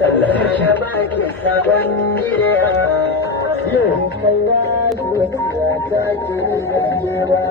ya baki sabon gida yau kalla zuciya ta ke zargewa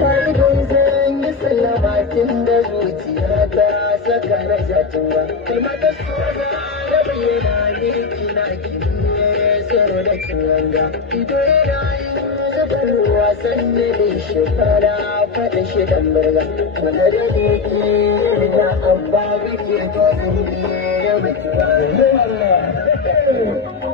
Fa'idun zan yi sallama tun da zuciya ta saka na jatuwa. Kuma da suna da bayyana ne kina kinye tsoro da kiwanga. Ido yana yin zubar ruwa sannan da shekara faɗin shi dan burga. Wanda da ne ke na abba bike to zuri ya mutuwa.